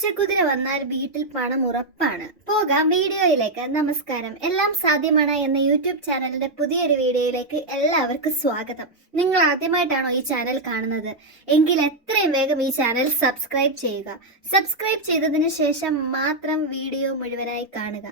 പച്ചക്കുതിര വന്നാൽ വീട്ടിൽ പണം ഉറപ്പാണ്. പോകാം വീഡിയോയിലേക്ക്. നമസ്കാരം. എല്ലാം സാധ്യമാണ് എന്ന യൂട്യൂബ് ചാനലിന്റെ പുതിയൊരു വീഡിയോയിലേക്ക് എല്ലാവർക്കും സ്വാഗതം. നിങ്ങൾ ആദ്യമായിട്ടാണോ ഈ ചാനൽ കാണുന്നത് എങ്കിൽ എത്രയും വേഗം ഈ ചാനൽ സബ്സ്ക്രൈബ് ചെയ്യുക. സബ്സ്ക്രൈബ് ചെയ്തതിനു ശേഷം മാത്രം വീഡിയോ മുഴുവനായി കാണുക.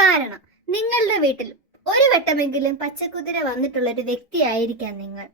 കാരണം നിങ്ങളുടെ വീട്ടിൽ ഒരു വട്ടമെങ്കിലും പച്ചക്കുതിര വന്നിട്ടുള്ള ഒരു വ്യക്തിയായിരിക്കാം നിങ്ങൾ.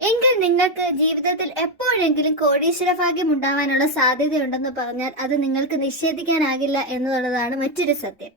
എങ്കിൽ നിങ്ങൾക്ക് ജീവിതത്തിൽ എപ്പോഴെങ്കിലും കോടീശ്വര ഭാഗ്യം ഉണ്ടാവാനുള്ള സാധ്യതയുണ്ടെന്ന് പറഞ്ഞാൽ അത് നിങ്ങൾക്ക് നിഷേധിക്കാനാകില്ല എന്നുള്ളതാണ് മറ്റൊരു സത്യം.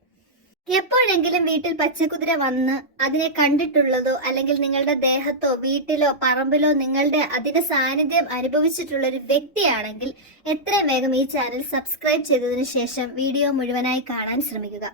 എപ്പോഴെങ്കിലും വീട്ടിൽ പച്ചക്കുതിര വന്ന് അതിനെ കണ്ടിട്ടുള്ളതോ അല്ലെങ്കിൽ നിങ്ങളുടെ ദേഹത്തോ വീട്ടിലോ പറമ്പിലോ നിങ്ങളുടെ അതിന്റെ സാന്നിധ്യം അനുഭവിച്ചിട്ടുള്ള ഒരു വ്യക്തിയാണെങ്കിൽ എത്രയും വേഗം ഈ ചാനൽ സബ്സ്ക്രൈബ് ചെയ്തതിനു ശേഷം വീഡിയോ മുഴുവനായി കാണാൻ ശ്രമിക്കുക.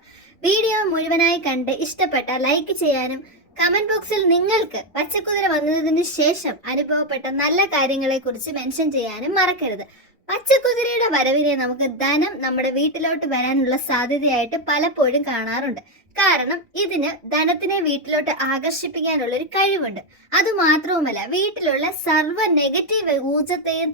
വീഡിയോ മുഴുവനായി കണ്ട് ഇഷ്ടപ്പെട്ട ലൈക്ക് ചെയ്യാനും കമന്റ് ബോക്സിൽ നിങ്ങൾക്ക് പച്ചക്കുതിര വന്നതിന് ശേഷം അനുഭവപ്പെട്ട നല്ല കാര്യങ്ങളെ കുറിച്ച് മെൻഷൻ ചെയ്യാനും മറക്കരുത്. പച്ചക്കുതിരയുടെ വരവിനെ നമുക്ക് ധനം നമ്മുടെ വീട്ടിലോട്ട് വരാനുള്ള സാധ്യതയായിട്ട് പലപ്പോഴും കാണാറുണ്ട്. കാരണം ഇതിന് ധനത്തിനെ വീട്ടിലോട്ട് ആകർഷിപ്പിക്കാനുള്ള ഒരു കഴിവുണ്ട്. അതുമാത്രവുമല്ല, വീട്ടിലുള്ള സർവ്വ നെഗറ്റീവ് ഊർജത്തെയും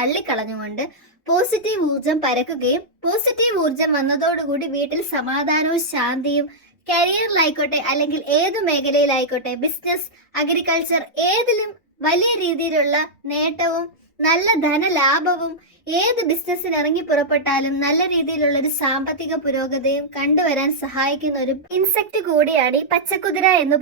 തള്ളിക്കളഞ്ഞുകൊണ്ട് പോസിറ്റീവ് ഊർജം പരക്കുകയും പോസിറ്റീവ് ഊർജം വന്നതോടുകൂടി വീട്ടിൽ സമാധാനവും ശാന്തിയും കരിയറിലായിക്കോട്ടെ അല്ലെങ്കിൽ ഏതു മേഖലയിലായിക്കോട്ടെ, ബിസിനസ്, അഗ്രികൾച്ചർ, ഏതിലും വലിയ രീതിയിലുള്ള നേട്ടവും നല്ല ധനലാഭവും ഏത് ബിസിനസ്സിന് ഇറങ്ങി പുറപ്പെട്ടാലും നല്ല രീതിയിലുള്ള ഒരു സാമ്പത്തിക പുരോഗതിയും കണ്ടുവരാൻ സഹായിക്കുന്ന ഒരു ഇൻസെക്ട് കൂടിയാണ് ഈ പച്ചക്കുതിര എന്ന്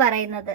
പറയുന്നത്.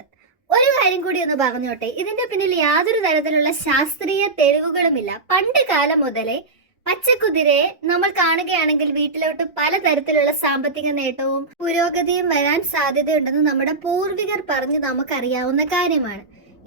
ഒരു കാര്യം കൂടി ഒന്ന് പറഞ്ഞോട്ടെ, ഇതിന്റെ പിന്നിൽ യാതൊരു തരത്തിലുള്ള ശാസ്ത്രീയ തെളിവുകളുമില്ല. പണ്ട് കാലം മുതലേ പച്ചക്കുതിരയെ നമ്മൾ കാണുകയാണെങ്കിൽ വീട്ടിലോട്ട് പലതരത്തിലുള്ള സാമ്പത്തിക നേട്ടവും പുരോഗതിയും വരാൻ സാധ്യതയുണ്ടെന്ന് നമ്മുടെ പൂർവികർ പറഞ്ഞ് നമുക്കറിയാവുന്ന കാര്യമാണ്.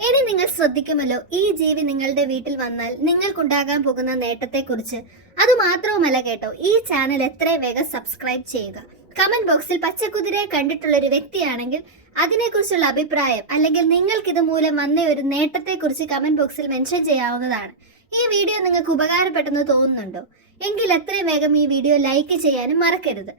ഇനി നിങ്ങൾ ശ്രദ്ധിക്കുമല്ലോ, ഈ ജീവി നിങ്ങളുടെ വീട്ടിൽ വന്നാൽ നിങ്ങൾക്കുണ്ടാകാൻ പോകുന്ന നേട്ടത്തെക്കുറിച്ച്. അതുമാത്രവുമല്ല കേട്ടോ, ഈ ചാനൽ എത്രയും വേഗം സബ്സ്ക്രൈബ് ചെയ്യുക. കമന്റ് ബോക്സിൽ പച്ചക്കുതിരയെ കണ്ടിട്ടുള്ള ഒരു വ്യക്തിയാണെങ്കിൽ അതിനെക്കുറിച്ചുള്ള അഭിപ്രായം അല്ലെങ്കിൽ നിങ്ങൾക്ക് ഇത് മൂലം വന്ന ഒരു നേട്ടത്തെക്കുറിച്ച് കമന്റ് ബോക്സിൽ മെൻഷൻ ചെയ്യാവുന്നതാണ്. ഈ വീഡിയോ നിങ്ങൾക്ക് ഉപകാരപ്പെട്ടെന്ന് തോന്നുന്നുണ്ടോ? എങ്കിൽ എത്രയും വേഗം ഈ വീഡിയോ ലൈക്ക് ചെയ്യാനും മറക്കരുത്.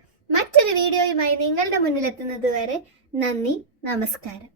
മറ്റൊരു വീഡിയോയുമായി നിങ്ങളുടെ മുന്നിലെത്തുന്നത് വരെ നന്ദി, നമസ്കാരം.